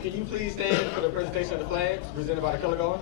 can you please stand for the presentation of the flags presented by the color guard?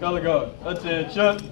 Color guard, attention.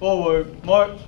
Forward, march.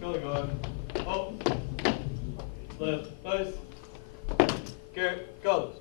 Color guard, up. Left, face. Carry, colors.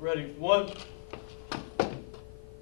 Ready, one.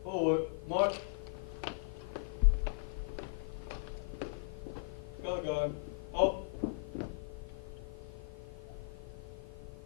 Forward, march. Color guard, up.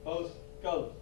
Post, colors.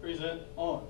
Present, on.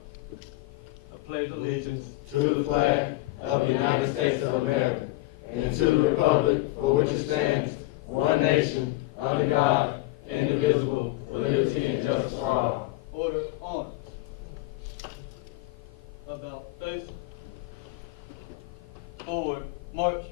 I pledge allegiance to the flag of the United States of America and to the republic for which it stands, one nation, under God, indivisible, with liberty and justice for all. Order, on. About face. Forward, march.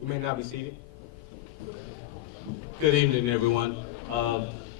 You may now be seated. Good evening, everyone.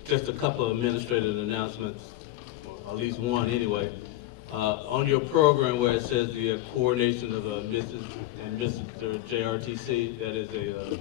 Just a couple of administrative announcements, or at least one anyway. On your program where it says the coordination of Mrs. and Mr. JRTC, that is a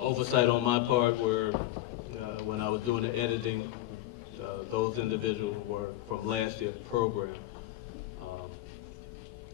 oversight on my part where when I was doing the editing, those individuals were from last year's program.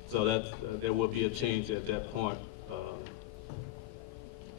So that's, there will be a change at that point.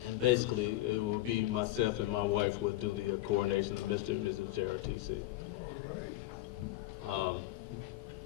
And basically, it will be myself and my wife will do the coordination of Mr. and Mrs. JRTC.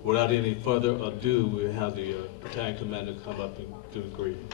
Without any further ado, we'll have the battalion commander come up and do the greeting.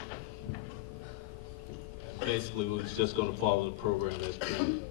And basically, we're just going to follow the program as planned.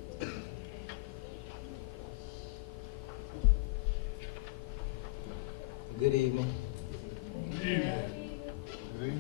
Good evening.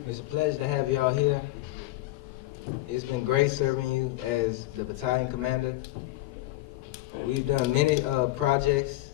It's a pleasure to have y'all here. It's been great serving you as the battalion commander. We've done many projects,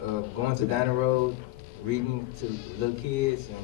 going to Diner Road, reading to little kids and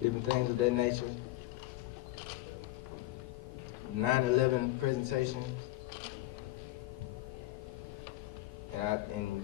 different things of that nature. 9/11 presentations. And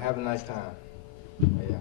have a nice time. Yeah.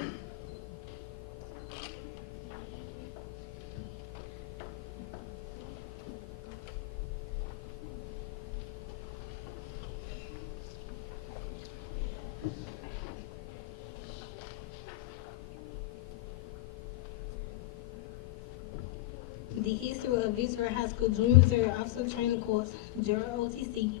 The history of Vicksburg High School Junior Reserve Officer Training Course, ROTC,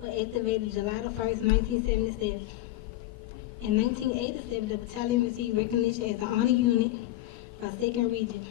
was activated July 1st, 1977. In 1987, the battalion received recognition as an honor unit by 2nd Region.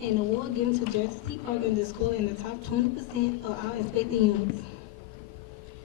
An award given to JRTC program that scored in the top 20% of all inspected units.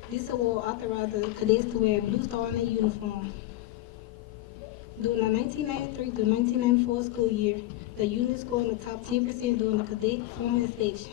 This award authorized the cadets to wear a blue star on their uniform. During the 1993 through 1994 school year, the unit scored in the top 10% during the cadet formal inspection,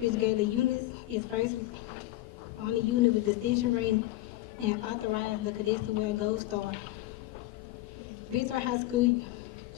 which gave the unit its first honor unit with distinction rating and authorized the cadets to wear a gold star. Vicksburg High School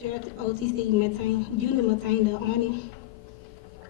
OTC unit maintained the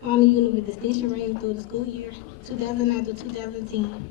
honor unit with distinction rating through the school year 2009 to 2010.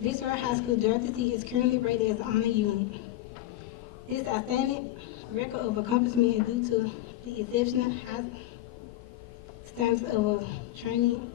Vicksburg High School JRTC is currently rated as an honor unit. This outstanding record of accomplishment is due to the exceptional high standards of training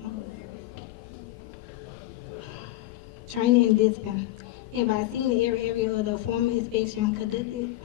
and discipline, and by seeing every area of the formal inspection conducted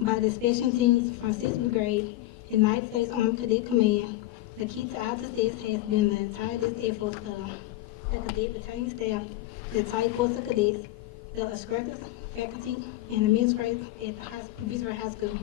by the inspection teams from 6th Brigade, United States Army Cadet Command. The key to our success has been the tireless efforts of the cadet battalion staff, the tight course of cadets, the instructors, faculty, and administrators at the Vicksburg High School.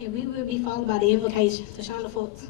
And we will be followed by the invocation to Shonda Folks.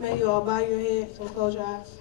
May you all bow your heads and close your eyes.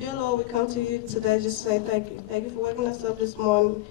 Dear Lord, we come to you today just to say thank you. Thank you for waking us up this morning,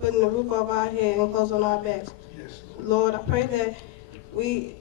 putting the roof over our head and clothes on our backs. Yes. Lord, I pray that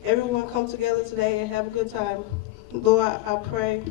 everyone come together today and have a good time. Lord, I pray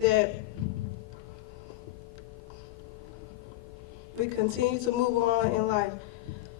that we continue to move on in life.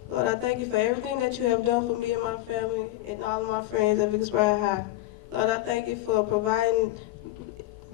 Lord, I thank you for everything that you have done for me and my family and all of my friends at Vicksburg High. Lord, I thank you for providing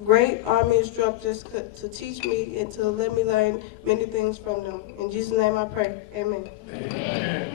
great Army instructors to teach me and to let me learn many things from them. In Jesus' name I pray, amen. Amen.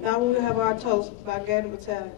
Now we will have our toast by Gator Battalion.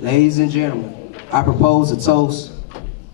Ladies and gentlemen, I propose a toast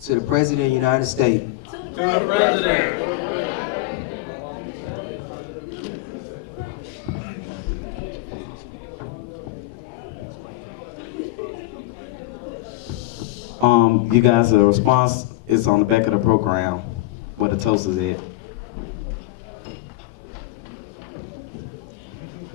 to the President of the United States. To the President. You guys, the response is on the back of the program where the toast is at.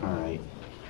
All right.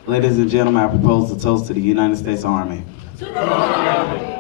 Ladies and gentlemen, I propose a toast to the United States Army. To the Army.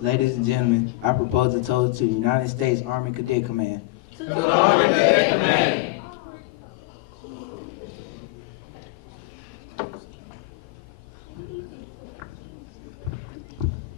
Ladies and gentlemen, I propose a toast to the United States Army Cadet Command. To the Army Cadet Command.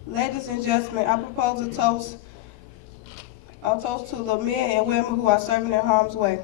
Ladies and gentlemen, I propose a toast to the men and women who are serving in harm's way.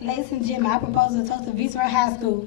Ladies and gentlemen, I propose a toast to Vicksburg High School.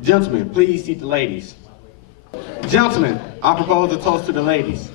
Gentlemen, please seat the ladies. Gentlemen, I propose a toast to the ladies.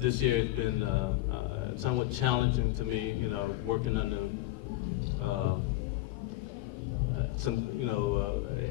This year has been somewhat challenging to me, working under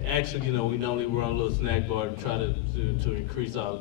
actually, we normally run a little snack bar and try to increase our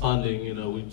funding. We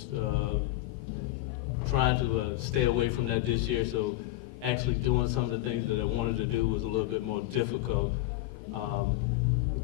trying to stay away from that this year, so actually doing some of the things that I wanted to do was a little bit more difficult.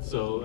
So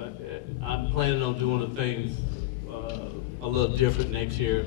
I'm planning on doing the things a little different next year.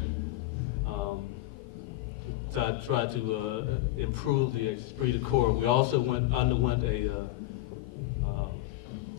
So I try to improve the esprit de corps. We also underwent a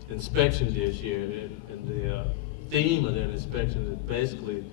inspection this year, and the theme of that inspection is basically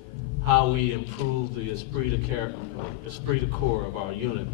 how we improve the esprit de corps of our unit.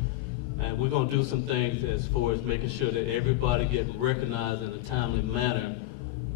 And we're going to do some things as far as making sure that everybody gets recognized in a timely manner,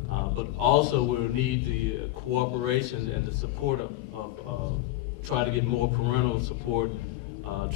but also we'll need the cooperation and the support of try to get more parental support,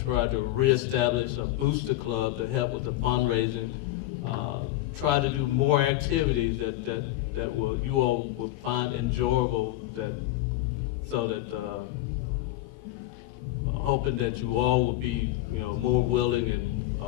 try to reestablish a booster club to help with the fundraising, try to do more activities that you all will find enjoyable, so that hoping that you all will be more willing and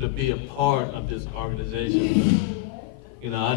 to be a part of this organization. I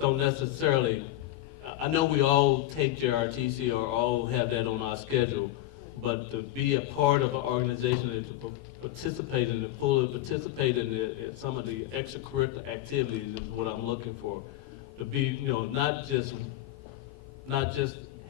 don't necessarily, I know we all take JRTC or all have that on our schedule, but to be a part of an organization and to participate in it, fully participate in some of the extracurricular activities is what I'm looking for. To be, not just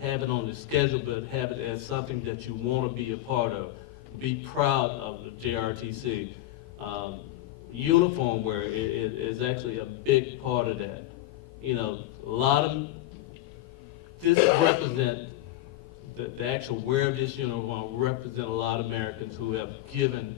have it on the schedule, but have it as something that you want to be a part of. Be proud of the JRTC. Uniform wear is actually a big part of that. A lot of this represent the actual wear of this uniform represent a lot of Americans who have given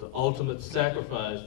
the ultimate sacrifice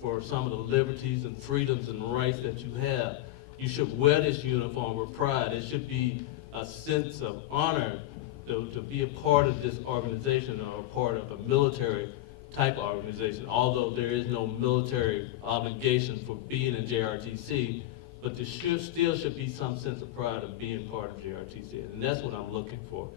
for some of the liberties and freedoms and rights that you have. You should wear this uniform with pride. It should be a sense of honor to be a part of this organization or a part of a military type organization. Although there is no military obligation for being in JRTC, but there still should be some sense of pride of being part of JRTC, and that's what I'm looking for,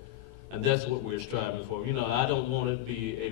and that's what we're striving for. I don't want it to be a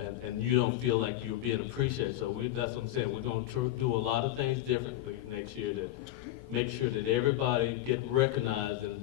and you don't feel like you're being appreciated. So that's what I'm saying. We're going to do a lot of things differently next year to make sure that everybody get recognized in a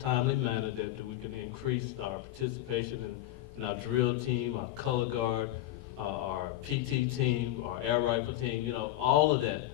timely manner, that we can increase our participation in our drill team, our color guard, our PT team, our air rifle team, you know, all of that,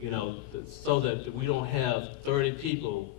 you know, so that we don't have 30 people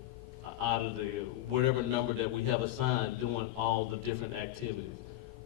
out of the whatever number that we have assigned doing all the different activities.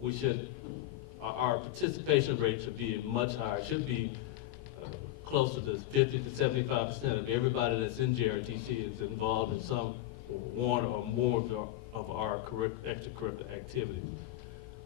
We should, our participation rate should be much higher. It should be closer to 50 to 75% of everybody that's in JRTC is involved in some one or more of our extracurricular activities.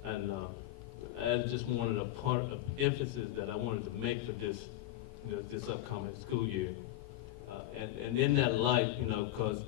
And I just wanted a part of emphasis that I wanted to make for this, you know, this upcoming school year. And in that light, you know, because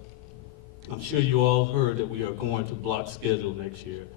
I'm sure you all heard that we are going to block schedule next year.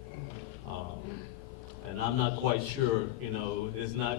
And I'm not quite sure, you know, it's not,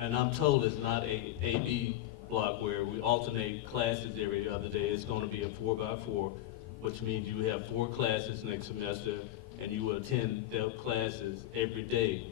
and I'm told it's not a AB block where we alternate classes every other day. It's going to be a 4x4, which means you have 4 classes next semester, and you will attend their classes every day.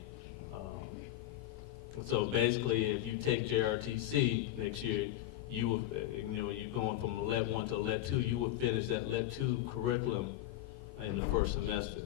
So basically, if you take JRTC next year, you will, you know, you're going from Let 1 to Let 2, you will finish that Let 2 curriculum in the first semester.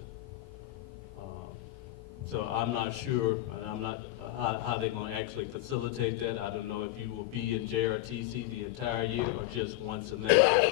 So I'm not sure, and I'm not how they're going to actually facilitate that. I don't know if you will be in JRTC the entire year or just one semester.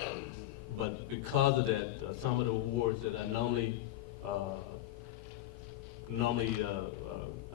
But because of that, some of the awards that I normally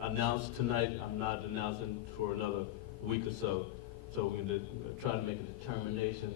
announce tonight, I'm not announcing for another week or so. So we're going to try to make a determination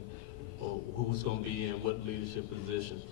of who's going to be in what leadership positions.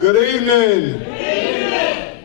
Good evening. Good evening.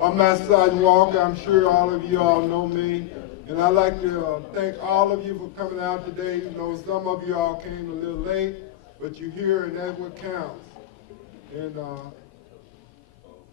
I'm Master Sergeant Walker. I'm sure all of you all know me. And I'd like to thank all of you for coming out today. You know, some of you all came a little late, but you're here and that's what counts. And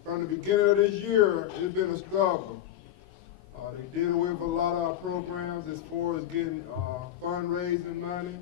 from the beginning of this year, it's been a struggle. They did away with a lot of our programs as far as getting fundraising money.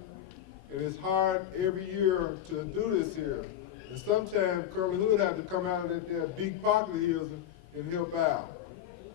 And it's hard every year to do this here. And sometimes Curly Hood have to come out of their big pocket hills and help out.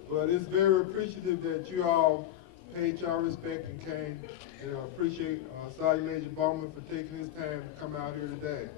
But it's very appreciative that you all paid your respect and came. And I appreciate Sergeant Major Bowman for taking his time to come out here today.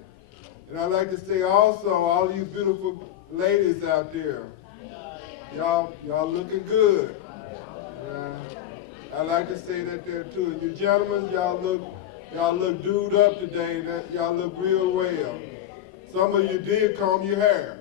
And I'd like to say also, all of you beautiful ladies out there, y'all looking good. I'd like to say that there too. And you gentlemen, y'all look dude up today. Y'all look real well. Some of you did comb your hair.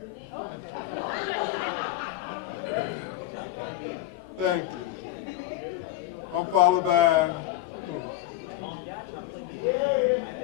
Thank you. I'm followed by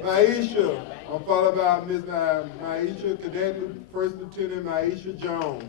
Maisha. I'm followed by Ms. Maisha, Cadet First Lieutenant Maisha Jones.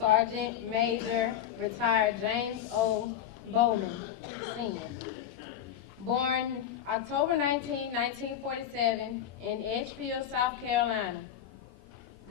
Sergeant Major retired James O. Bowman, Sr. Born October 19, 1947 in Edgefield, South Carolina.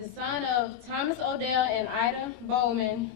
The son of Thomas Odell and Ida Bowman,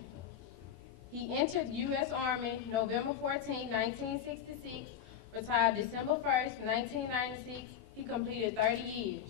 he entered U.S. Army November 14, 1966, retired December 1st, 1996. He completed 30 years.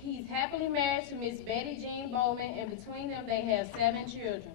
He's happily married to Miss Betty Jean Bowman, and between them they have 7 children.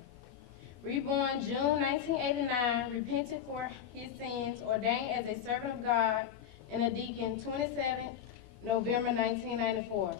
Reborn June 1989, repented for his sins, ordained as a servant of God and a deacon 27 November 1994,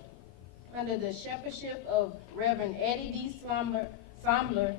under the shepherdship of Reverend Eddie D. Sombler,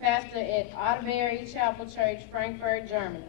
pastor at Otterbury Chapel Church, Frankfurt, Germany.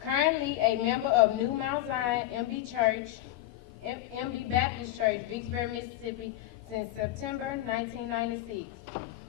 Currently a member of New Mount Zion MB Baptist Church, Vicksburg, Mississippi, since September 1996,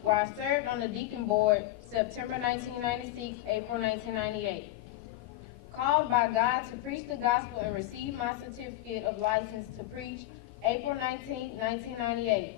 where I served on the deacon board September 1996, April 1998. Called by God to preach the gospel and receive my certificate of license to preach April 19, 1998.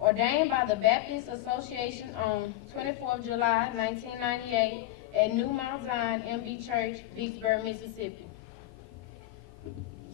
Ordained by the Baptist Association on 24th July 1998 at New Mount Zion MB Church, Vicksburg, Mississippi.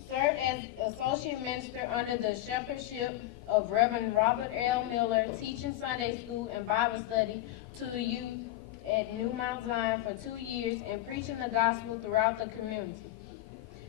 Served as Associate Minister under the shepherdship of Reverend Robert L. Miller teaching Sunday school and Bible study to the youth at New Mount Zion for 2 years and preaching the gospel throughout the community.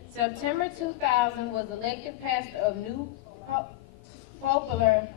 September 2000 was elected pastor of New Poplar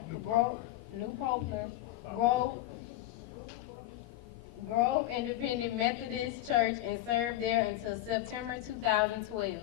Grove Independent Methodist Church and served there until September 2012.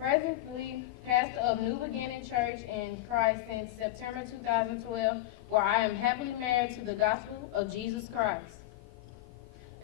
Presently, pastor of New Beginning Church in Christ since September 2012, where I am happily married to the gospel of Jesus Christ.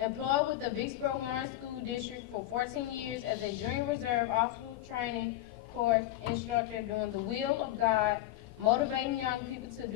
Employed with the Vicksburg Warren School District for 14 years as a Junior Reserve Officer Training Course instructor doing the will of God, motivating young people to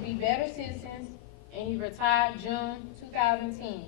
be better citizens, and he retired June 2010.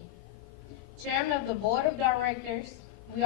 Chairman of the Board of Directors, We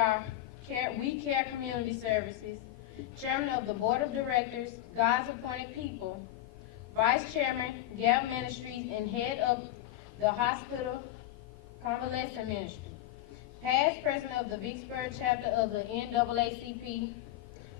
Care Community Services. Chairman of the Board of Directors, God's Appointed People. Vice Chairman, Gap Ministries, and head of the Hospital Convalescent Ministry. Past President of the Vicksburg chapter of the NAACP.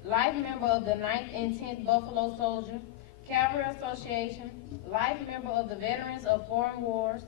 Life member of the 9th and 10th Buffalo Soldier Cavalry Association. Life member of the Veterans of Foreign Wars.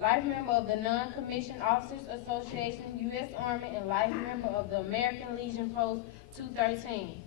Life member of the Non-Commissioned Officers Association, U.S. Army, and life member of the American Legion Post 213.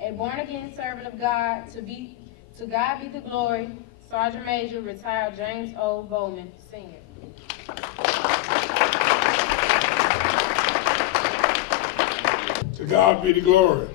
A born-again servant of God, to God be the glory, Sergeant Major, retired James O. Bowman, Sr. To God be the glory.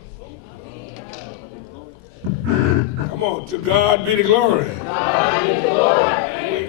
Come on, to God be the glory.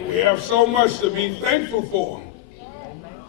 We have so much to be thankful for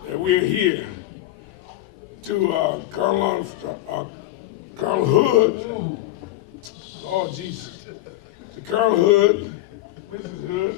that we're here. To Colonel Hood, Lord Jesus, to Colonel Hood, Mrs. Hood,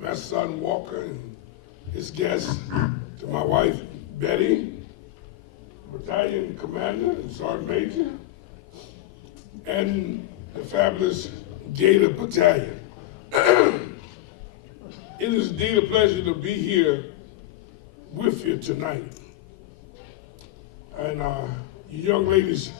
my son Walker and his guests, to my wife Betty, battalion commander and sergeant major, and the fabulous Gator Battalion. It is indeed a pleasure to be here with you tonight. And you young ladies,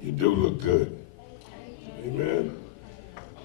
you do look good. Amen.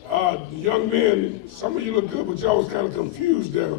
The young men, some of you look good, but y'all was kind of confused there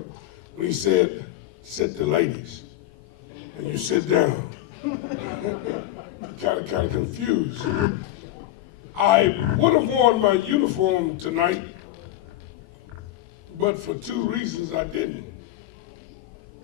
when he said, sit the ladies, and you sit down. kind of confused. I would have worn my uniform tonight, but for 2 reasons I didn't.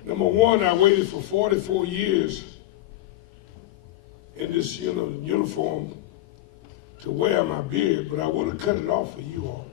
Number one, I waited for 44 years in this uniform to wear my beard, but I would have cut it off for you all.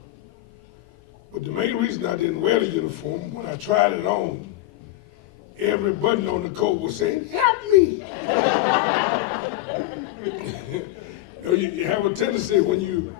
But the main reason I didn't wear the uniform, when I tried it on, every button on the coat was saying, help me. You have a tendency when you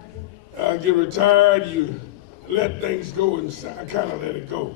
get retired, you let things go, and I kind of let it go.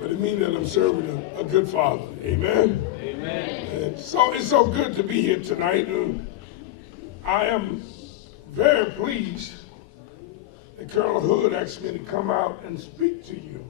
But it means that I'm serving a good father. Amen? Amen. And so it's so good to be here tonight, and I am very pleased that Colonel Hood asked me to come out and speak to you.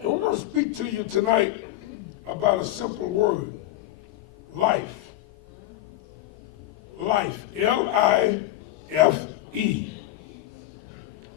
And we're going to speak to you tonight about a simple word, life. Life, L-I-F-E.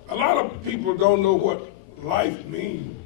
A lot of people don't know what life means.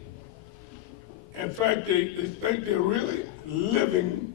In fact, they think they're really living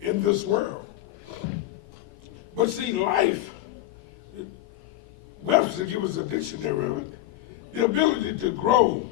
in this world. But see, life, Webster gives us a dictionary of it, the ability to grow,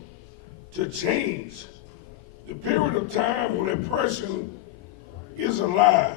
to change, the period of time when a person is alive,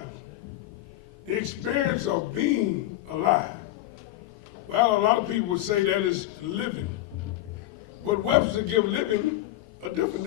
the experience of being alive. Well, a lot of people would say that is living. But Webster gives living a different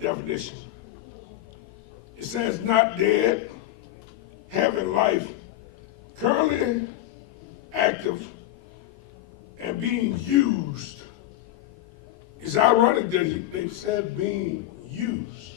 definition. It says not dead, having life, currently active, and being used. It's ironic that they said being used.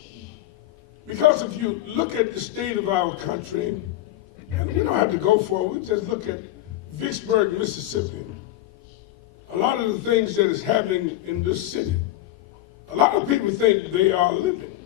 Because if you look at the state of our country, and we don't have to go for it, we just look at Vicksburg, Mississippi. A lot of the things that is happening in this city, a lot of people think they are living.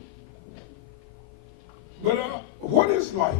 But what is life?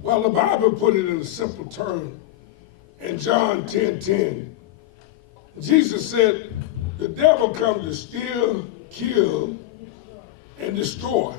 Well, the Bible put it in a simple term, in John 10:10. Jesus said, the devil comes to steal, kill, and destroy.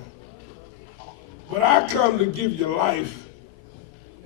But I come to give you life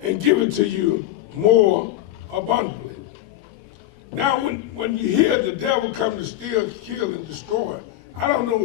and give it to you more abundantly. Now, when you hear the devil come to steal, kill, and destroy, I don't know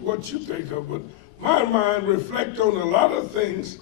what you think of, but my mind reflects on a lot of things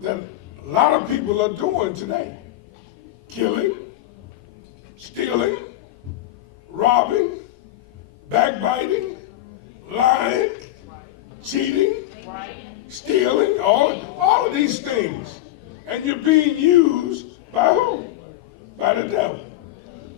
that a lot of people are doing today. Killing, stealing, robbing, backbiting, lying, cheating, stealing, all of these things. And you're being used by who? By the devil.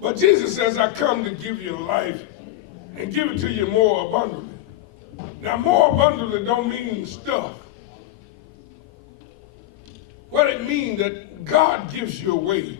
But Jesus says, I come to give you life and give it to you more abundantly. Now, more abundantly don't mean stuff. What it means that God gives you a way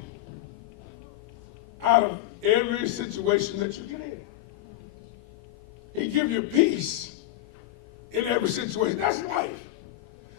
out of every situation that you get in. He gives you peace in every situation. That's life.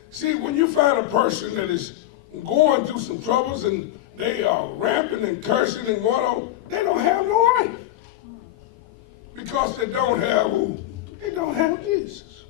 See, when you find a person that is going through some troubles and they are ramping and cursing and going on, they don't have no life. Because they don't have who? They don't have Jesus.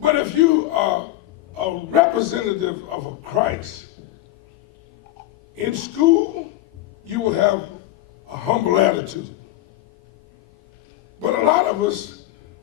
But if you are a representative of a Christ, in school, you will have a humble attitude. But a lot of us,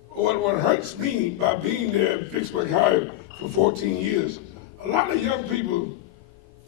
what hurts me by being there at Vicksburg High for 14 years, a lot of young people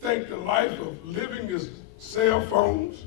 think the life of living is cell phones,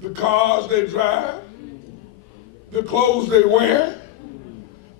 the cars they drive, the clothes they wear,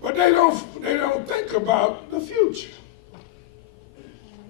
but they don't think about the future.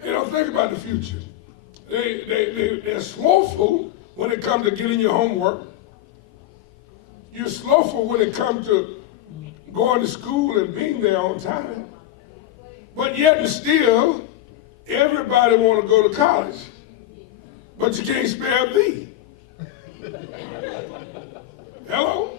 They don't think about the future. They're slothful when it comes to getting your homework. You're slothful when it comes to going to school and being there on time. But yet and still, everybody want to go to college, but you can't spare a B. Hello?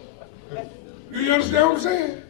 Do you understand what I'm saying?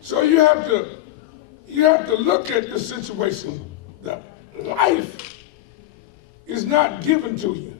So you have to look at the situation that life is not given to you.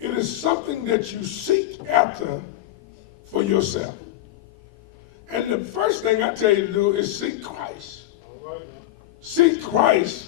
It is something that you seek after for yourself. And the first thing I tell you to do is seek Christ. Seek Christ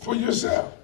for yourself.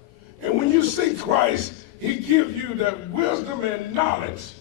And when you seek Christ, he gives you that wisdom and knowledge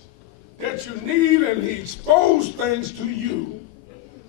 that you need, and he exposes things to you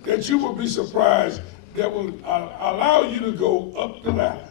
that you will be surprised that will allow you to go up the ladder.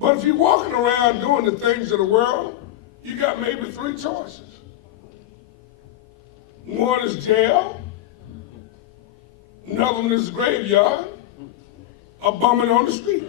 But if you're walking around doing the things of the world, you got maybe three choices. One is jail, another one is graveyard, or bumming on the street.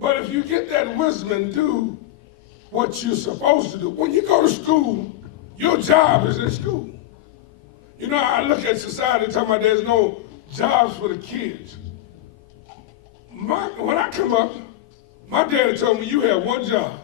But if you get that wisdom and do what you're supposed to do, when you go to school, your job is in school. You know, I look at society talking about there's no jobs for the kids. When I come up, my daddy told me you have one job.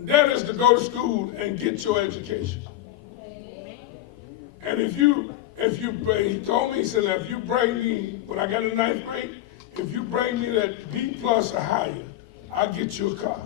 That is to go to school and get your education. And he told me, he said, if you bring me, when I got in the 9th grade, if you bring me that B+ or higher, I'll get you a car.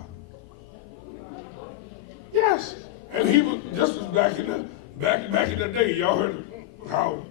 Yes. And this was back in the day. Y'all heard how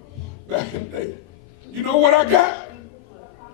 back in the day. You know what I got?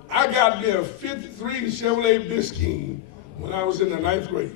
I got me a 53 Chevrolet Biscayne when I was in the 9th grade.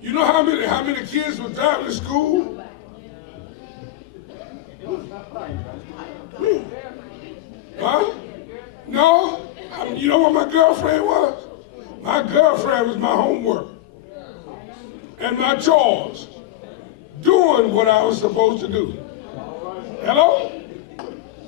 You know how many kids were driving to school? Me. Huh? No. You know what my girlfriend was? My girlfriend was my homework and my chores, doing what I was supposed to do. Hello?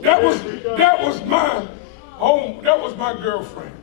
That was my home. That was my girlfriend.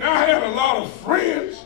Now I had a lot of friends.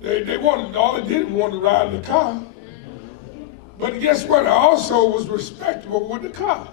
They wanted, all they did was want to ride in the car. But guess what? I also was respectable with the car.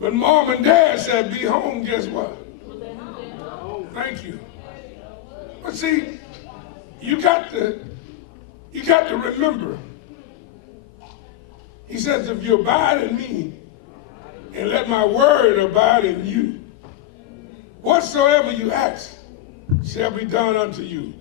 But mom and dad said, be home, guess what? Thank you. But see, you got to remember. He says, if you abide in me and let my word abide in you, whatsoever you ask, shall be done unto you.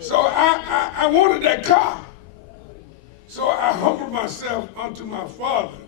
So I wanted that car. So I humbled myself unto my Father,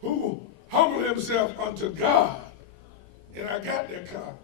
who humbled himself unto God, and I got that car.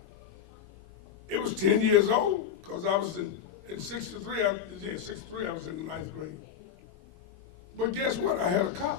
It was 10 years old, because I was in 63, I was in the 9th grade. But guess what? I had a car.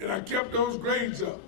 And I kept those grades up.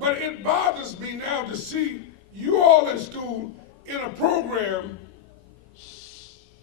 But it bothers me now to see you all in school in a program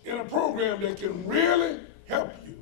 that can really help you.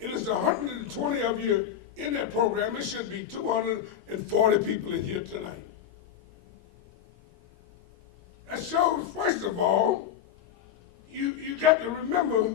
And it's 120 of you in that program. It should be 240 people in here tonight. That shows, first of all, you got to remember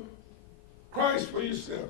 Christ for yourself.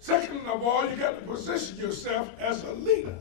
Second of all, you got to position yourself as a leader.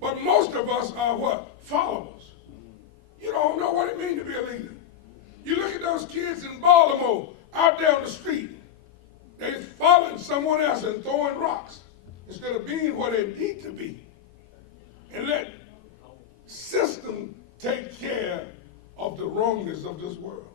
But most of us are what? Followers. You don't know what it means to be a leader. You look at those kids in Baltimore out there on the street. They're following someone else and throwing rocks instead of being what they need to be. And let system take care of the wrongness of this world.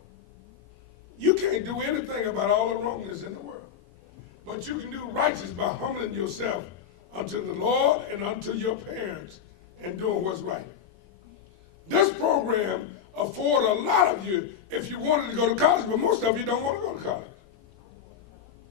You can't do anything about all the wrongness in the world. But you can do righteous by humbling yourself unto the Lord and unto your parents and doing what's right. This program affords a lot of you if you wanted to go to college, but most of you don't want to go to college.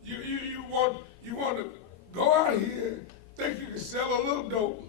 You want to go out here, think you can sell a little dope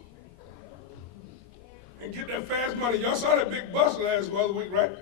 and get that fast money. Y'all saw that big bus last other week, right?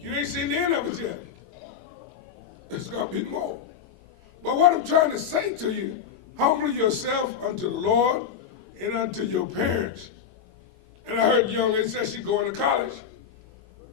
You ain't seen the end of it yet. There's going to be more. But what I'm trying to say to you, humble yourself unto the Lord and unto your parents. And I heard the young lady say she's going to college.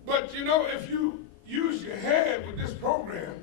But you know, if you use your head with this program,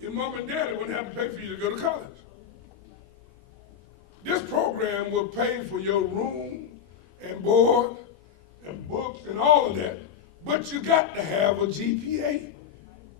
your mom and daddy wouldn't have to pay for you to go to college. This program will pay for your room and board and books and all of that. But you got to have a GPA.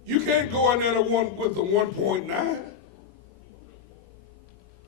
You can't go in there with a 1.9.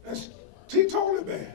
That's totally bad.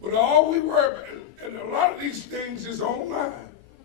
But all we worry about, and a lot of these things is online,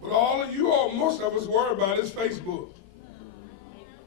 but all of you all, most of us worry about is Facebook.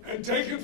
And taking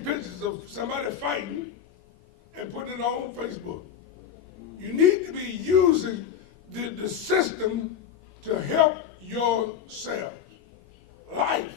pictures of somebody fighting and putting it on Facebook. You need to be using the system to help yourself. Life.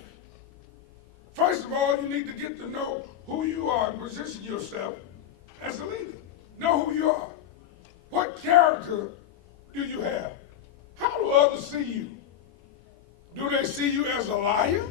First of all, you need to get to know who you are and position yourself as a leader. Know who you are. What character do you have? How do others see you? Do they see you as a liar?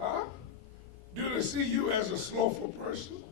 Huh? Do they see you as a slothful person?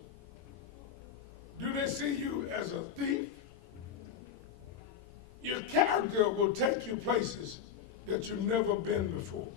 Do they see you as a thief? Your character will take you places that you've never been before.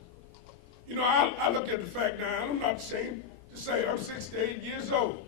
You know, I look at the fact now, and I'm not ashamed to say I'm 68 years old.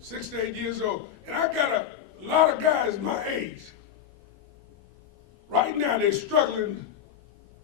68 years old. And I got a lot of guys my age. Right now, they're struggling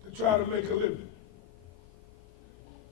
to try to make a living.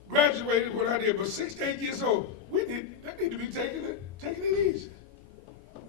Graduated what I did, but 68 years old, they need to be taking it easy.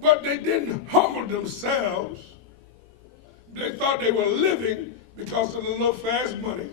But they didn't humble themselves. They thought they were living because of the little fast money.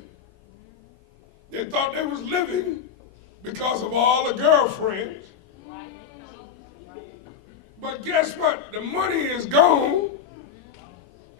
They thought they was living because of all the girlfriends. But guess what? The money is gone.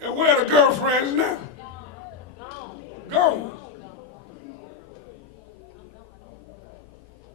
And where are the girlfriends now? Gone.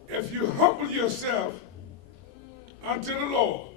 If you humble yourself unto the Lord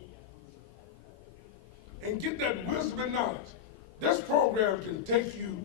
and get that wisdom and knowledge, this program can take you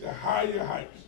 to higher heights.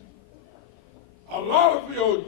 A lot of you,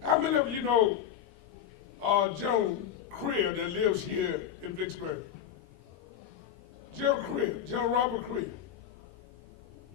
how many of you know Joan Creer that lives here in Vicksburg? Joe Robert Creer.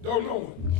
Don't know him.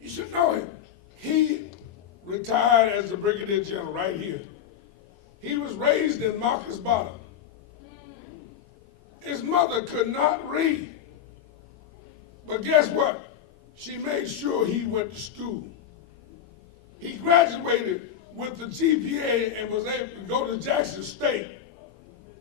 You should know him. He retired as a brigadier general right here. He was raised in Marcus Bottom. His mother could not read. But guess what? She made sure he went to school. He graduated with the GPA and was able to go to Jackson State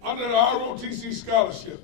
under the ROTC scholarship.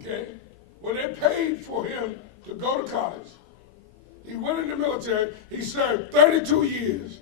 Okay? Well, they paid for him to go to college. He went in the military. He served 32 years.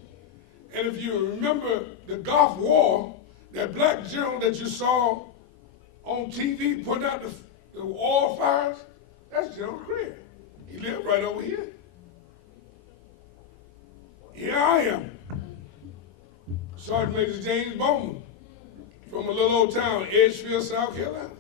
And if you remember the Gulf War, that black general that you saw on TV putting out the oil fires, that's General Greer. He lived right over here. Here I am, Sergeant Major James Bowman, from a little old town, Edgefield, South Carolina.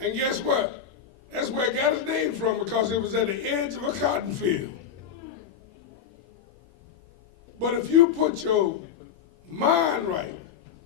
And guess what? That's where it got its name from, because it was at the edge of a cotton field. But if you put your mind right,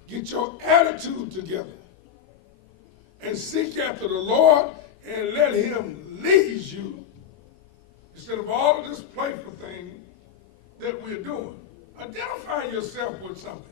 get your attitude together, and seek after the Lord and let him lead you, instead of all of this playful thing that we're doing, identify yourself with something.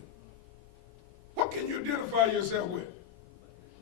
What can you identify yourself with?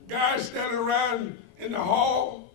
Guys standing around in the hall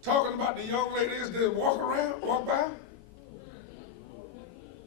talking about the young ladies that walk by?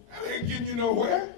That ain't getting you nowhere.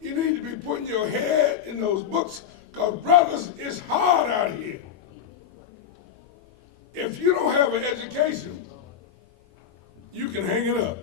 You need to be putting your head in those books, because brothers, it's hard out here. If you don't have an education, you can hang it up.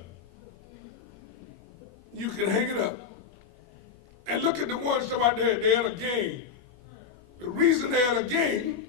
You can hang it up. And look at the ones about they had a game. The reason they had a game,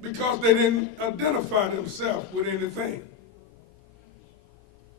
because they didn't identify themselves with anything.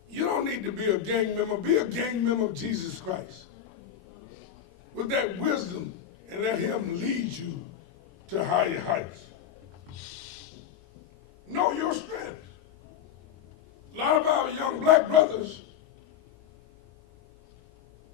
You don't need to be a gang member. Be a gang member of Jesus Christ. With that wisdom, and let him lead you to higher heights. Know your strength. A lot of our young black brothers,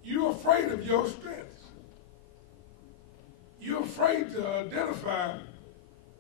you're afraid of your strengths. You're afraid to identify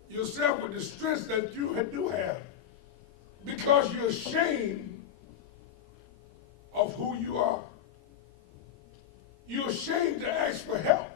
yourself with the strengths that you do have, because you're ashamed of who you are. You're ashamed to ask for help.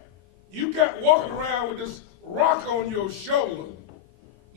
You got walking around with this rock on your shoulder,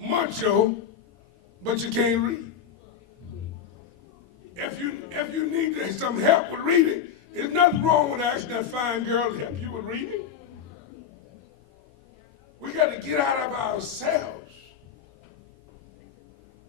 macho, but you can't read. If you need some help with reading, there's nothing wrong with asking that fine girl to help you with reading. We got to get out of ourselves.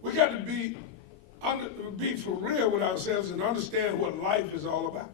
We got to be for real with ourselves and understand what life is all about.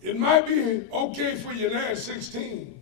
It might be okay for you now at 16.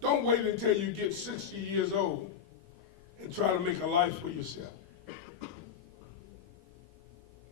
Don't wait until you get 60 years old and try to make a life for yourself.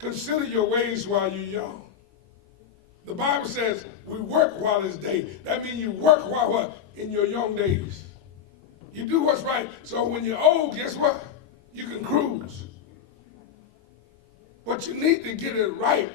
Consider your ways while you're young. The Bible says we work while it's day. That means you work while what? In your young days. You do what's right. So when you're old, guess what? You can cruise. But you need to get it right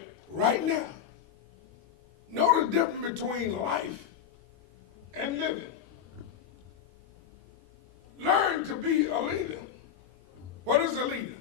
now. Know the difference between life and living. Learn to be a leader. What is a leader?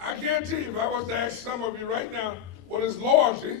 I guarantee you, if I was to ask some of you right now, what is loyalty?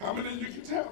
How many of you can tell me?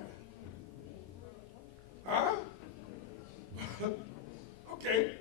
Huh? Okay.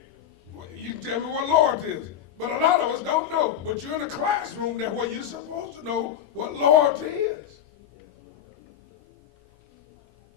Well, you can tell me what loyalty is. But a lot of us don't know. But you're in a classroom there where you're supposed to know what loyalty is.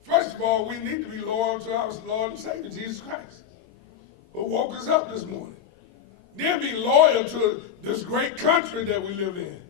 First of all, we need to be loyal to our Lord and Savior, Jesus Christ, who woke us up this morning. Then be loyal to this great country that we live in.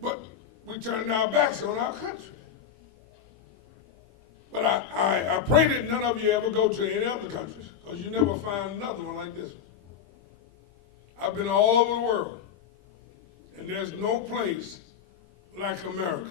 But we turned our backs on our country. But I pray that none of you ever go to any other countries, because you never find another one like this one. I've been all over the world, and there's no place like America.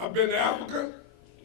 I've been to Africa.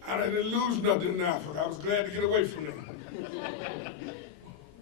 I didn't lose nothing in Africa. I was glad to get away from them.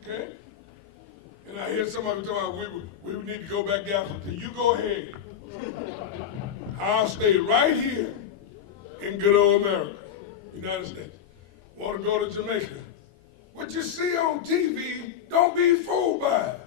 Okay? And I hear somebody talking about we need to go back to Africa. You go ahead. I'll stay right here in good old America, United States. Want to go to Jamaica? What you see on TV, don't be fooled by it.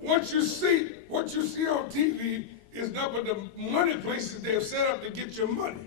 What you see on TV is not but the money places they've set up to get your money.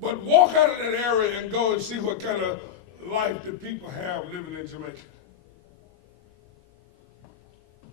But walk out of that area and go and see what kind of life the people have living in Jamaica.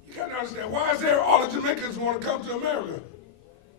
You got to understand, why is there all the Jamaicans want to come to America?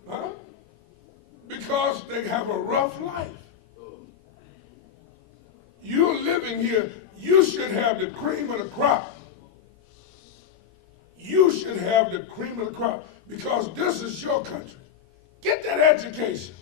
Huh? Because they have a rough life. You're living here, you should have the cream of the crop should have the cream of the crop because this is your country. Get that education.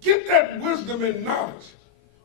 Get that wisdom and knowledge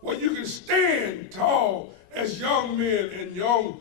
where you can stand tall as young men and young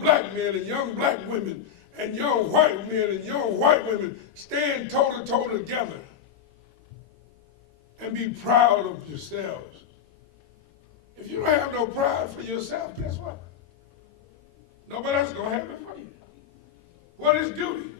black men and young black women and young white men and young white women stand toe to toe together and be proud of yourselves. If you don't have no pride for yourself, guess what? Nobody else is going to have it for you. What is duty?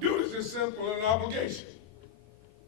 Duty is as simple as an obligation.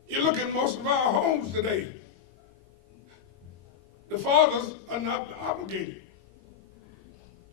You look at most of our homes today. The fathers are not obligated.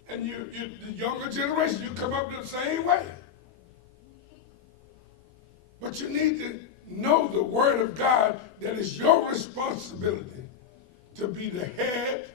And the younger generation, you come up the same way. But you need to know the word of God that is your responsibility to be the head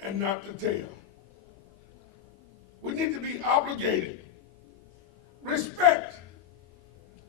and not the tail. We need to be obligated. Respect.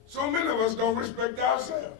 So many of us don't respect ourselves.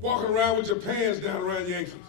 Walking around with your pants down around your ankles.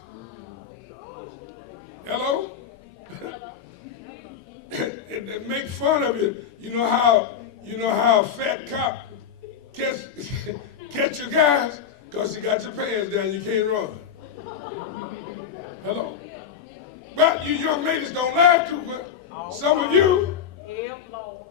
Hello? and make fun of you. You know how a fat cop catch you guys? Because you got your pants down, you can't run. Hello? But you young ladies don't laugh too well. Some of you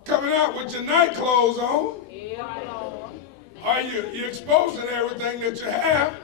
coming out with your night clothes on. Are you exposing everything that you have?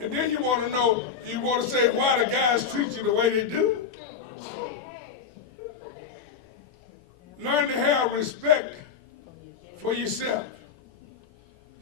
And then you want to say why the guys treat you the way they do. Learn to have respect for yourself.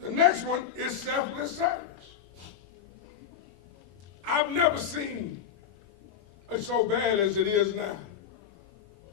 The next one is selfless service. I've never seen it so bad as it is now.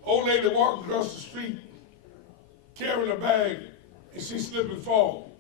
Old lady walking across the street carrying a bag and she slip and fall.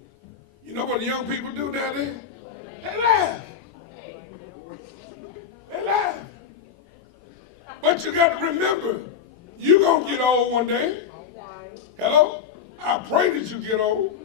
You know what the young people do nowadays? They laugh. They laugh. But you got to remember, you're going to get old one day. Hello? I pray that you get old.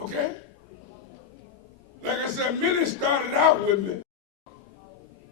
Okay? Like I said, many started out with me,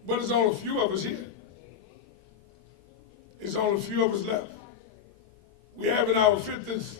but it's only a few of us here. It's only a few of us left. We're having our 50th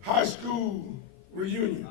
high school reunion.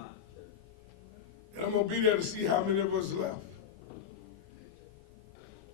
And I'm going to be there to see how many of us left.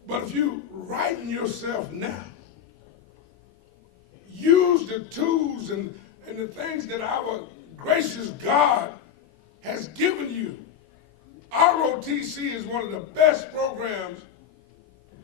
But if you writing yourself now, use the tools and the things that our gracious God has given you. ROTC is one of the best programs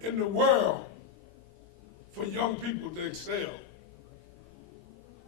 in the world for young people to excel.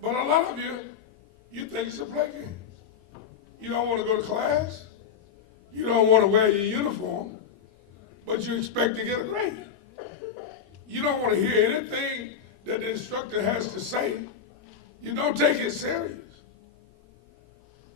But a lot of you think it's a play game. You don't want to go to class. You don't want to wear your uniform, but you expect to get a grade. You don't want to hear anything that the instructor has to say. You don't take it serious.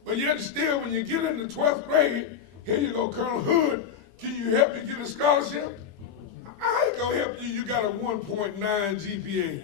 But yet still, when you get in the 12th grade, here you go, Colonel Hood, can you help me get a scholarship? I ain't gonna help you, you got a 1.9 GPA.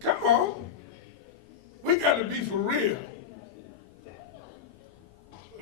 Come on. We got to be for real.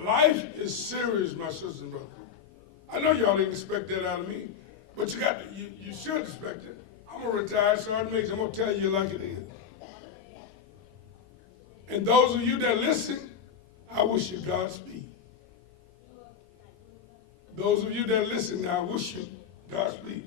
Life is serious, my sisters and brothers. I know y'all didn't expect that out of me, but you should expect it. I'm a retired sergeant major. I'm going to tell you like it is. And those of you that listen, I wish you Godspeed. Those of you that listen, I wish you Godspeed.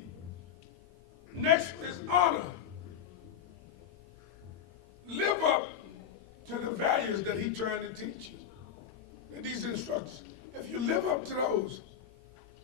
Next is honor. Live up to the values that he's trying to teach you. And these instructions, if you live up to those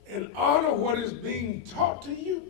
and honor what is being taught to you,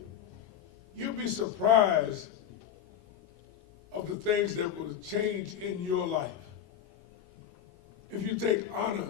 you'll be surprised of the things that will change in your life. If you take honor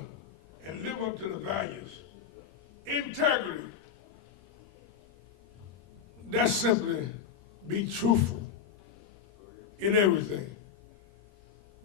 and live up to the values, integrity, that's simply be truthful in everything.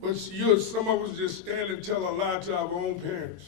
But some of us just stand and tell a lie to our own parents.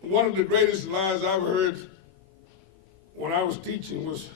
One of the greatest lies I've heard when I was teaching was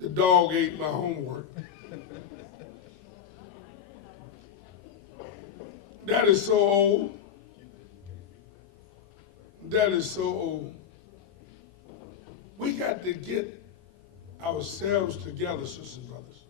the dog ate my homework. That is so old. That is so old. We got to get ourselves together, sisters and brothers.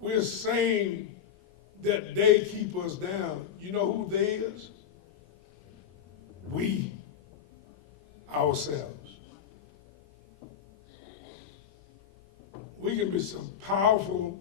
We're saying that they keep us down. You know who they is? We, ourselves. We can be some powerful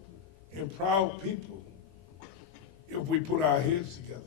and proud people if we put our heads together.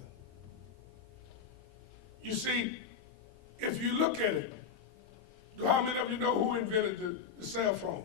You see, if you look at it, how many of you know who invented the cell phone?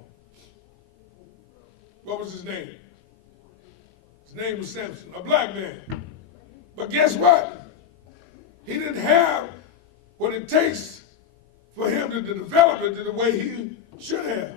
What was his name? His name was Samson, a black man. But guess what? He didn't have what it takes for him to develop it the way he should have.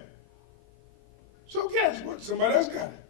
So guess what? Somebody else got it.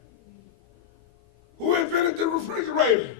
Who invented the refrigerator?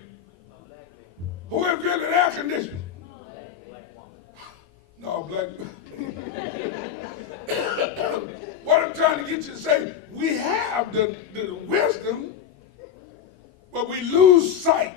Who invented air conditioning? No, black. What I'm trying to get you to say, we have the wisdom, but we lose sight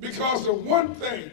because of one thing.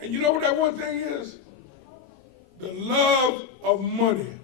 And you know what that one thing is? The love of money.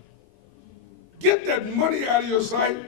Get that money out of your sight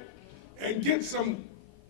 and get some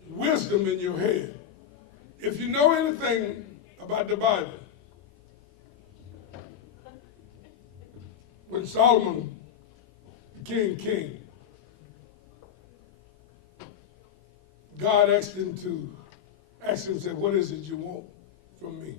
wisdom in your head. If you know anything about the Bible, when Solomon became king, God asked him, said, what is it you want from me?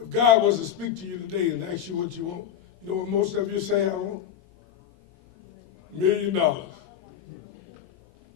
If God was to speak to you today and ask you what you want, you know what most of you say I want? $1 million.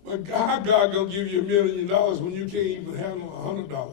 But how God gonna give you $1 million when you can't even handle $100?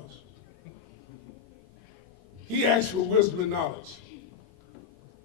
He asked for wisdom and knowledge.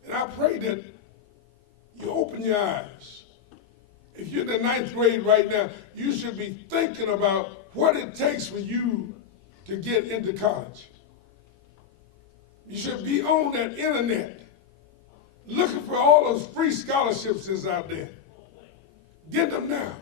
And I pray that you open your eyes. If you're in the 9th grade right now, you should be thinking about what it takes for you to get into college. You should be on that internet looking for all those free scholarships that's out there. Get them now.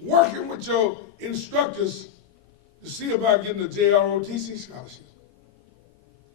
Working with your instructors to see about getting a JROTC scholarship.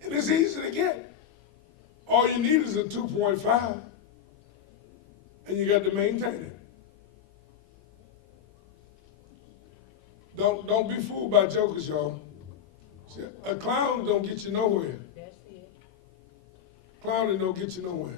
And it's easy to get. All you need is a 2.5, and you got to maintain it. Don't be fooled by jokers, y'all. See, a clown don't get you nowhere. That's it. Clowning don't get you nowhere.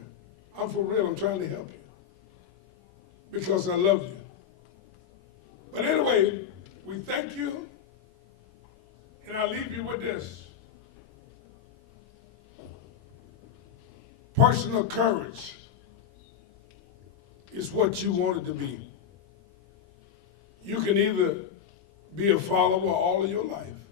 I'm for real. I'm trying to help you because I love you. But anyway, we thank you, and I'll leave you with this. Personal courage is what you want it to be. You can either be a follower all of your life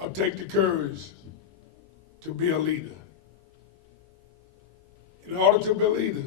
or take the courage to be a leader. In order to be a leader,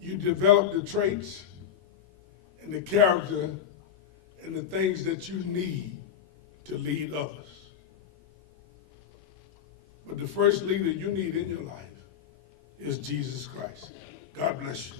you develop the traits and the character and the things that you need to lead others. But the first leader you need in your life is Jesus Christ. God bless you.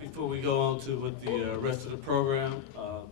Before we go on to with the rest of the program, I'd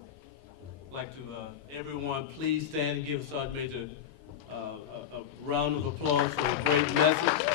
like to, everyone please stand and give Sergeant Major a round of applause for a great message.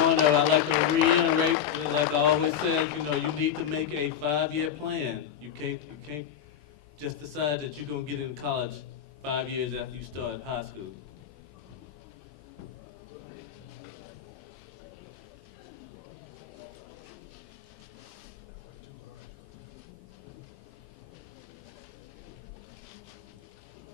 One that I'd like to reiterate, like I always said, you know, you need to make a 5-year plan. You can't just decide that you're gonna get into college 5 years after you start high school.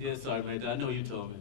Yes, sorry, mate. I know you told me.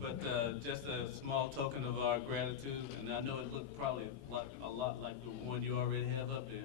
But just a small token of our gratitude, and I know it looked probably a lot like the one you already have up there.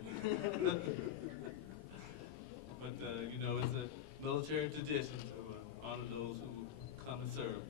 But you know, it's a military tradition to honor those who come and serve.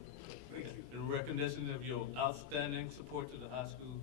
In recognition of your outstanding support to the high school,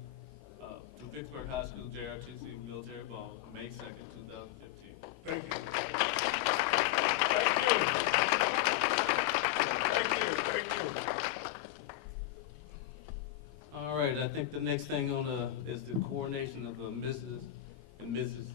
to Vicksburg High School JROTC Military Ball, May 2nd, 2015. Thank you. think the next thing on is the coronation of the Mr. and Mrs.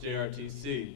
JRTC.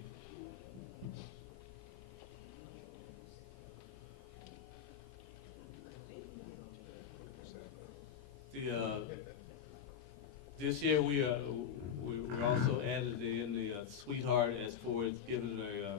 This year we also added in the sweetheart as far as giving a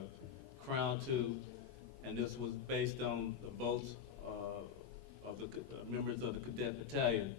crown to, and this was based on the votes of the members of the cadet battalion.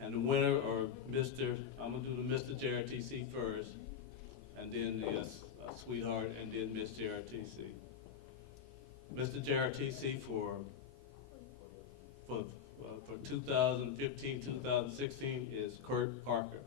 And the winner, or I'm gonna do the Mr. JRTC first, and then the sweetheart, and then Miss JRTC. Mr. JRTC for 2015-2016 is Kurt Parker.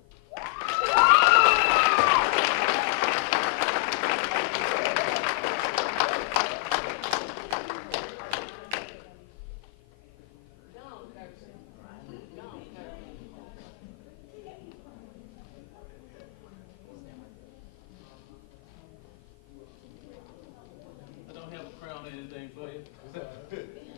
I don't have a crown or anything for you. But congratulations.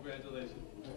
Congratulations, sir.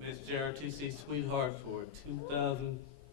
Miss JRTC Sweetheart for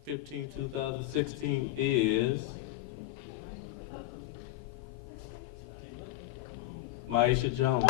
2015-2016 is Maisha Jones.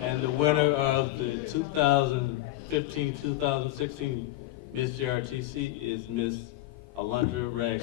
And the winner of the 2015-2016 Miss JRTC is Miss Alondra Ragson.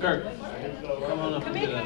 Kirk, come on up and get up.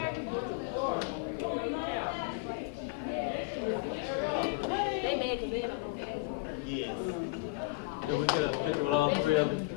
Can we get a picture with all three of them?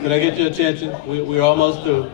Could I get your attention? We're almost through.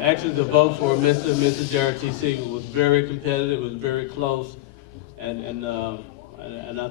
Actually, the vote for Mr. and Mrs. JRTC was very competitive. It was very close, and I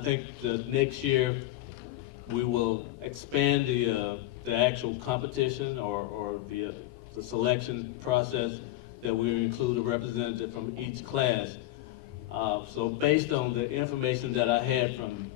think that next year we will expand the actual competition or the selection process, that we include a representative from each class. So based on the information that I had from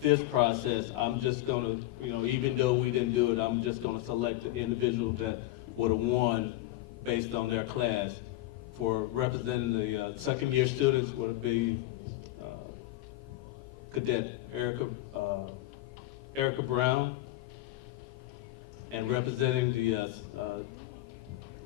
this process, I'm just gonna, even though we didn't do it, I'm just gonna select the individual that would have won based on their class. For representing the second year students would it be Cadet Erica Brown, and representing the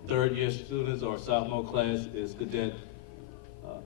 third year students or sophomore class is Cadet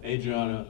Adriana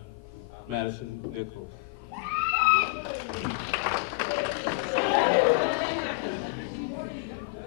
Madison Nichols.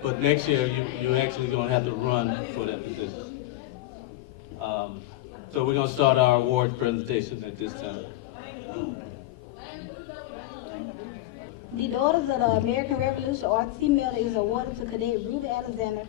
But next year, you're actually going to have to run for that position. So we're going to start our awards presentation at this time. The Daughters of the American Revolution ROTC Medal is awarded to Cadet Ruby Alexander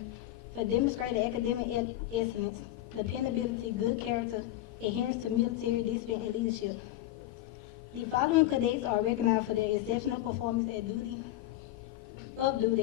for demonstrating academic excellence, dependability, good character, adherence to military discipline, and leadership. The following cadets are recognized for their exceptional performance at duty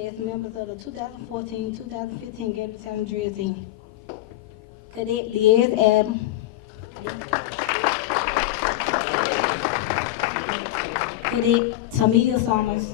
as members of the 2014-2015 Gator Battalion Drill Team. Cadet Diaz Adam. Cadet Tamia Summers.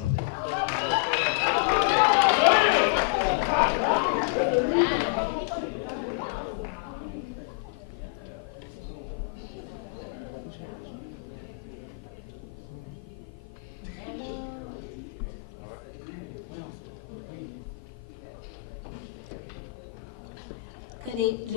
Cadet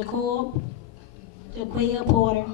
Jaquia Porter.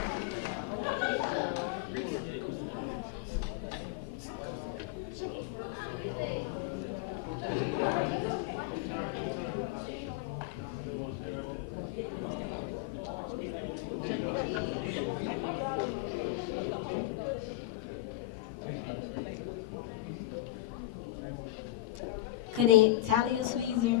Cadet Talia Sweezer.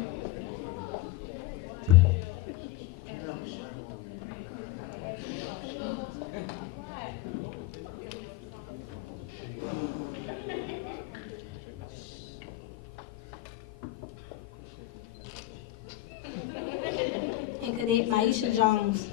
And Cadet Maisha Jones.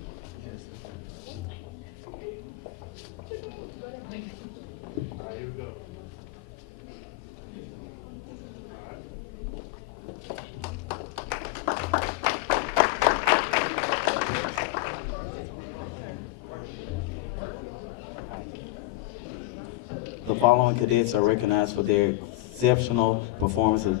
The following cadets are recognized for their exceptional performance of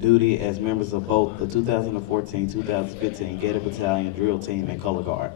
duty as members of both the 2014-2015 Gator Battalion Drill Team and Color Guard.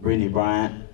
Brittany Bryant.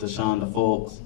Deshaunda Folks.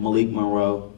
Malik Monroe.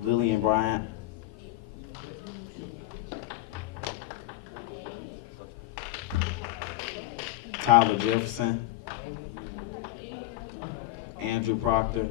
Lillian Bryant. Tyler Jefferson. Andrew Proctor.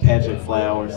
Patrick Flowers.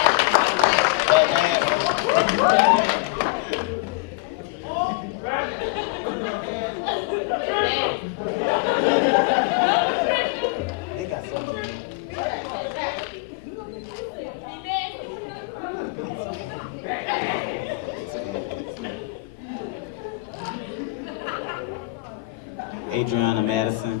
Adriana Madison.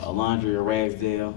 Alondria Ragsdale.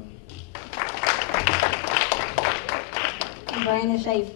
Brandon Schaefer.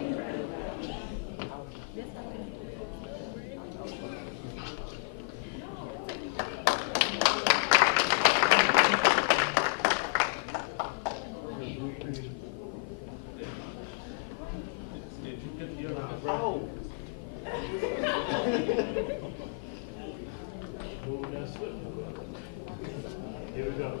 Here we go.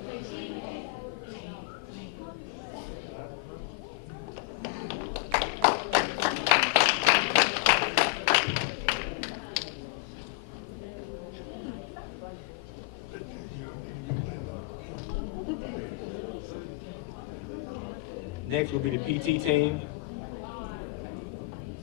Next will be the PT team.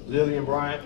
Lillian Bryant.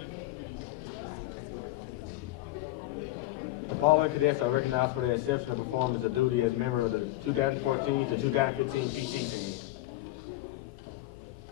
The following cadets are recognized for their exceptional performance of duty as member of the 2014 to 2015 PT team.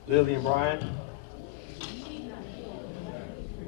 Lillian Bryant,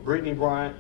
Brittany Bryant,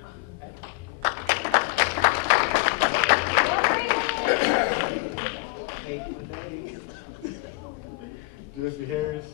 Jesse Harris,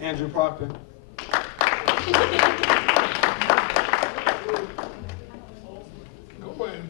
Andrew Proctor, Go ahead.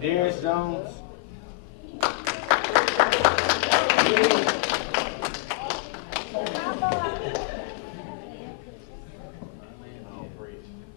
Darius Jones,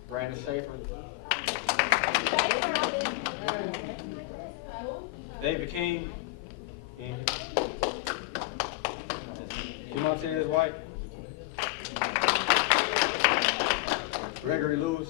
Brandon Schaefer, David King, Demontez White, Gregory Lewis,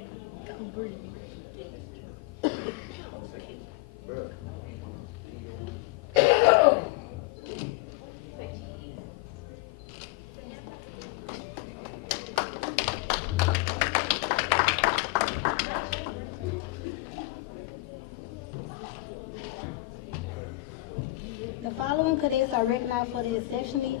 The following cadets are recognized for the exceptional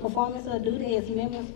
performance of duty as members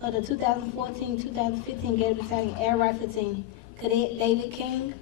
of the 2014-2015 Gator Battalion Air Rifle Team. Cadet David King,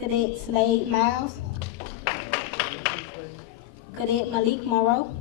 Cadet Slade Miles, Cadet Malik Morrow,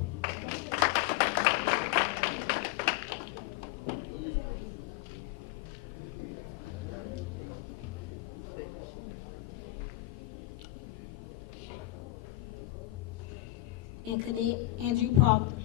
and Cadet Andrew Proctor.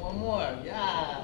One more, yeah.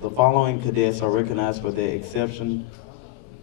The following cadets are recognized for their exception,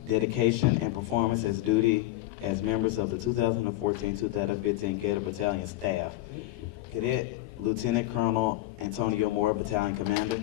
dedication, and performance as duty as members of the 2014-2015 Gator Battalion staff. Cadet Lieutenant Colonel Antonio Moore, Battalion Commander.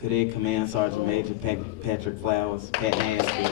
Cadet Command Sergeant Major Patrick Flowers, Pat Nasty.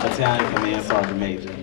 Battalion Command Sergeant Major.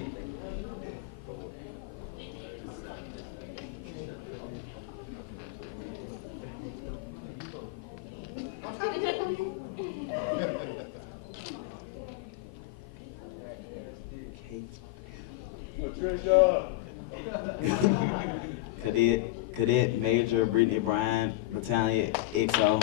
Cadet Major Brittany Bryant, Battalion XO.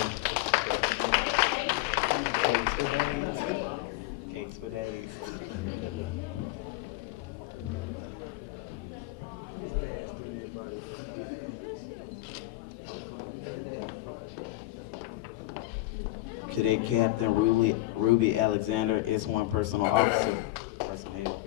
Cadet Captain Ruby Alexander, S1 Personal Officer. Personnel.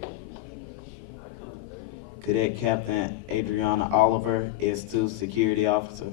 Cadet Captain Adriana Oliver, S2 Security Officer.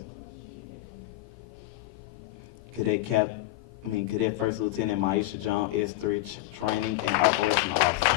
Cadet First Lieutenant Maisha Jones, S3 Training and Operational Officer.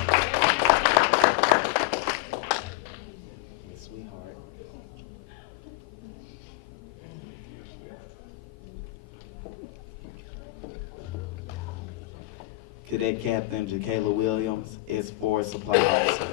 Sweetheart. Cadet Captain Jakayla Williams, S4 Supply Officer.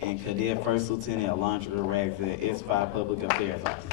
And Cadet First Lieutenant Alondra Ragsdale, S5 Public Affairs Officer.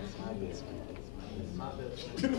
That's my best friend. That's my best friend.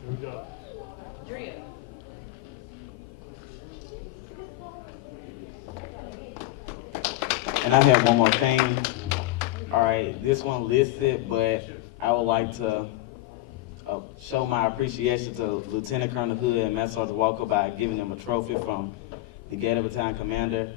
Here we go. Drea. And I have one more thing. All right, this one listed, but I would like to show my appreciation to Lieutenant Colonel Hood and Master Sergeant Walker by giving them a trophy from the Gator Battalion Commander.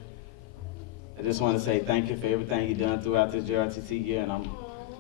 I just want to say thank you for everything you've done throughout this JRTC year, and I'm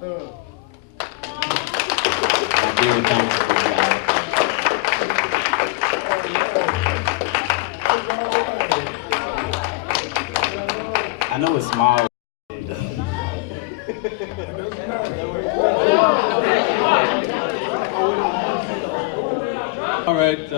very thankful for that. I know it's small. All right,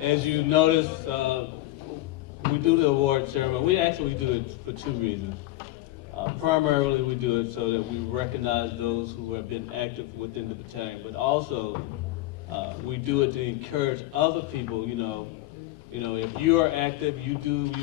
as you notice, we do the award ceremony. We actually do it for two reasons. Primarily, we do it so that we recognize those who have been active within the battalion, but also we do it to encourage other people. You know, if you are active, you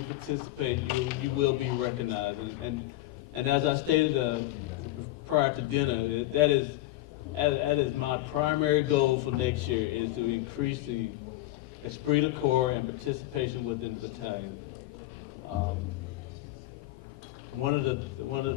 participate, you will be recognized. And as I stated prior to dinner, that is my primary goal for next year, is to increase the esprit de corps and participation within the battalion. One of the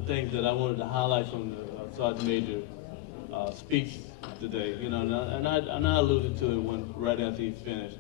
things that I wanted to highlight from the Sergeant Major speech today, and I alluded to it right after he finished,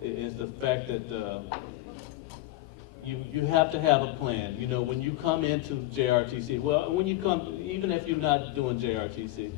is the fact that you have to have a plan. When you come into JRTC, well, when you come, even if you're not doing JRTC,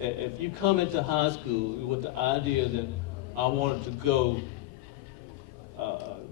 if you come into high school with the idea that I wanted to go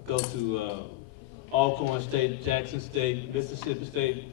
to Alcorn State, Jackson State, Mississippi State,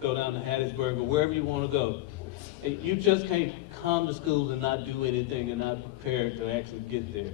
go down to Hattiesburg, or wherever you want to go, you just can't come to school and not do anything and not prepare to actually get there.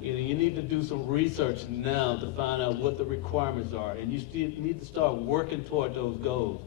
You need to do some research now to find out what the requirements are, and you need to start working toward those goals.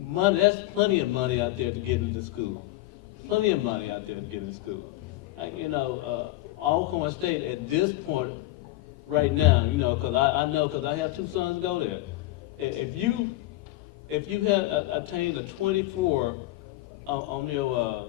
Money, there's plenty of money out there to get into school. Plenty of money out there to get into school. Alcorn State at this point, right now, because I have two sons go there. If you had attained a 24 on your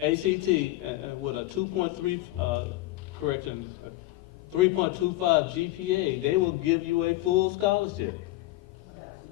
ACT with a 3.25 GPA, they will give you a full scholarship.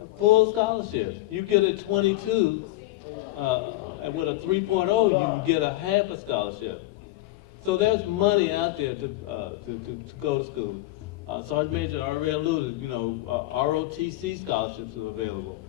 A full scholarship. You get a 22 and with a 3.0, you can get a half a scholarship. So there's money out there to go to school. Sergeant Major already alluded, ROTC scholarships are available.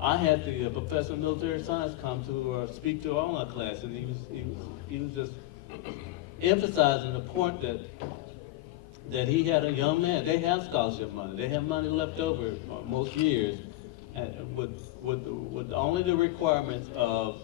I had the professor of military science come to speak to all our class, and he was just emphasizing the point that he had a young man. They have scholarship money. They have money left over most years, with only the requirements of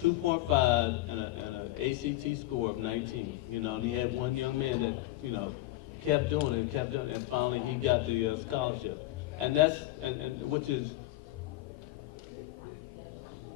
2.5 and an ACT score of 19. And he had one young man that kept doing it, and finally he got the scholarship. And that's which is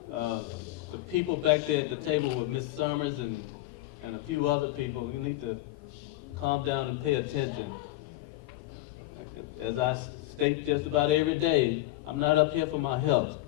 the people back there at the table with Miss Summers and a few other people. You need to calm down and pay attention. As I state just about every day, I'm not up here for my health.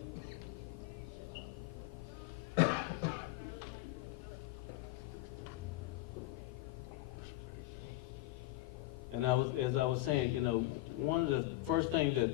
And as I was saying, you know, one of the first things that,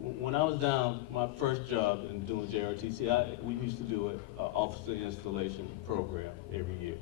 when I was down, my first job in doing JRTC, we used to do an officer installation program every year.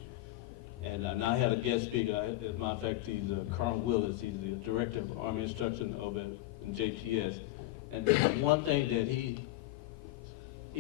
And I had a guest speaker, as a matter of fact, he's Colonel Willis, he's the Director of Army Instruction over in JPS. And one thing that he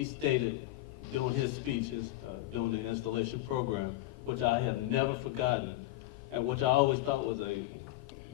stated during his speeches, during the installation program, which I have never forgotten, and which I always thought was a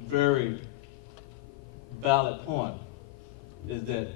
very valid point, is that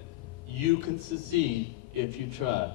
you can succeed if you try.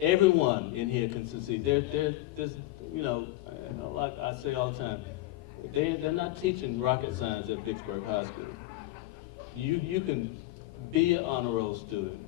Everyone in here can succeed. There's, you know, like I say all the time, they're not teaching rocket science at Vicksburg High School. You can be an honor roll student.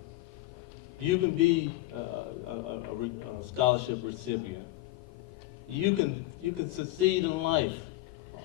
You can be a scholarship recipient. You can succeed in life.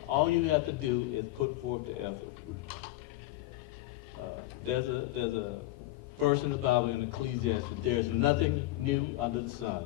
All you have to do is put forth the effort. There's a verse in the Bible in Ecclesiastes: there's nothing new under the sun.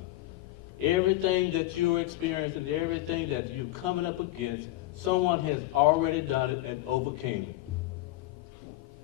Everything that you're experiencing, everything that you're coming up against, someone has already done it and overcame it.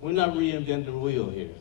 We're not reinventing the wheel here.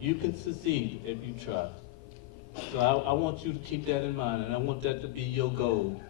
You can succeed if you try. So I want you to keep that in mind, and I want that to be your goal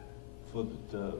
for the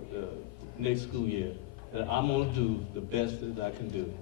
next school year, that I'm gonna do the best that I can do.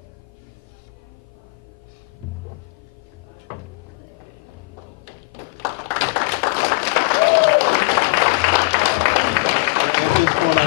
At this point, I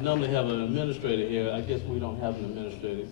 normally have an administrator here. I guess we don't have an administrator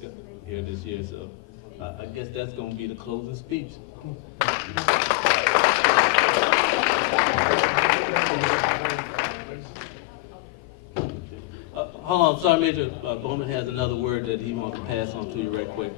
here this year, so I guess that's gonna be the closing speech. Hold on, Sergeant Major Bowman has another word that he wants to pass on to you right quick.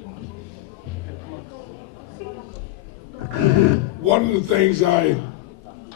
One of the things I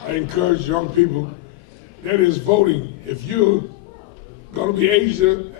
encourage young people, that is voting. If you're gonna be aged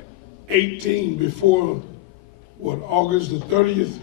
18 before, August the 30th,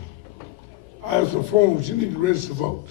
I have some forms, you need to register to vote.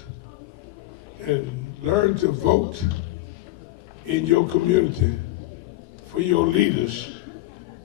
And learn to vote in your community for your leaders.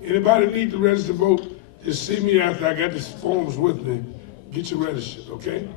Anybody need to register to vote, just see me after I got these forms with me. Get you registered, okay?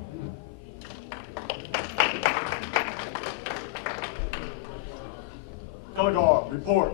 Color guard, report.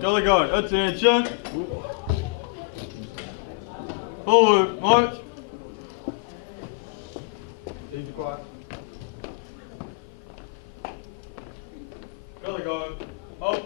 Color guard, attention. Forward, march. Please be quiet. Color guard, up.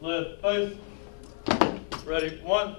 Left face. Ready, 1.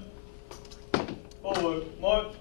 Forward, march.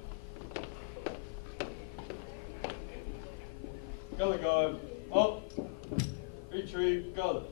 Color guard, up. Retrieve color.